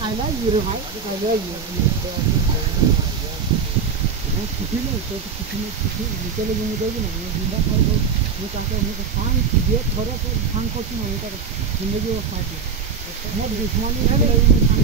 I love you, right? I love you. किसी ने तो किसी ने निकले भी नहीं देगी ना मैं जिंदा था तो मैं कहता हूँ मैं खान ये थोड़ा सा खान को क्यों नहीं कर जिंदगी वो खाती मैं दुश्मनी है नहीं खान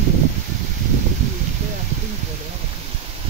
इससे एक्टिंग कर रहा है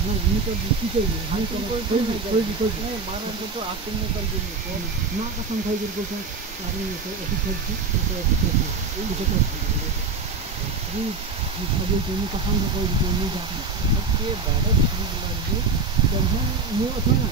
ना ये तो किसी के लिए हम तो कोई नहीं मारा तो एक्टिंग में कर देंगे ना कसम खाई कर कुछ आदमी को अभी कर दी तो ये तो सभी दोनों का हम कोई नहीं जाता ये बड़ा चीज लगी जब हम मुंह था ना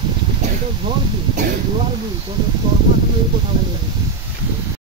तो घर भी द्वार भी तो शर्मा से कोठा बोले